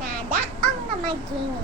நான் தான் உங்க மகிழினி.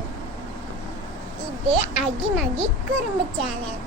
இது அகிமகி குறும்பு சேனல்.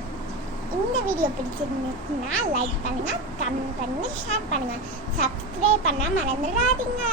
இந்த வீடியோ பிடிச்சிருந்துச்சுன்னா லைக் பண்ணுங்க, கமெண்ட் பண்ணுங்க, ஷேர் பண்ணுங்க, சப்ஸ்கிரைப் பண்ண மறந்துடாதீங்க.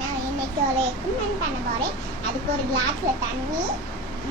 நான் இன்னைக்கு ஒரு எக்ஸ்பெரிமெண்ட் பண்ண போறேன். அதுக்கு ஒரு கிளாஸ்ல தண்ணி,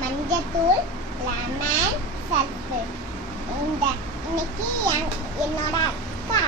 மஞ்சத்தூள், லெமன், சர்ஃபு. இன்னைக்கு என்னோட அக்கா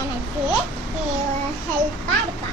எனக்கு ஹெல்ப்பாக இருப்பா.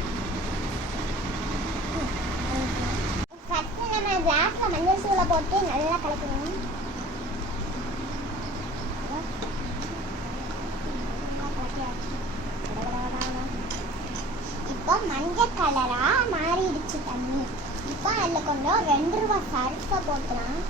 ஃபஸ்ட்டு நம்ம கிளாஸில் மஞ்சள் தூளை போட்டு நல்லா கலக்கணும். இப்போ மஞ்சள் கலராக மாறிடுச்சு தண்ணி. இப்போ அதில் கொஞ்சம் 2 ரூபாய் சர்ஃபை போட்டுலாம்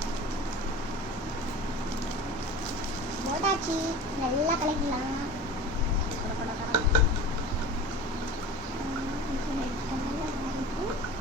போட்டாச்சு. நல்லா கலக்கலாம்.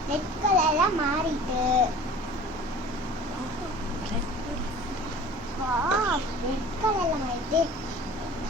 ரெட் கலர்ல மாறிட்டு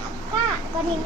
அக்கா கொஞ்சம்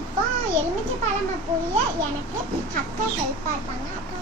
இப்போ எலுமிச்சை பழமா புரிய எனக்கு அக்கா ஹெல்ப்பா இருப்பாங்க. அக்கா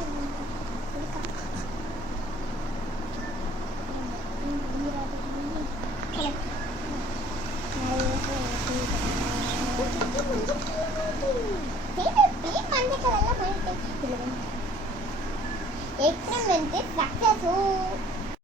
எக்ஸ்பெரிமெண்ட் சக்சஸ்.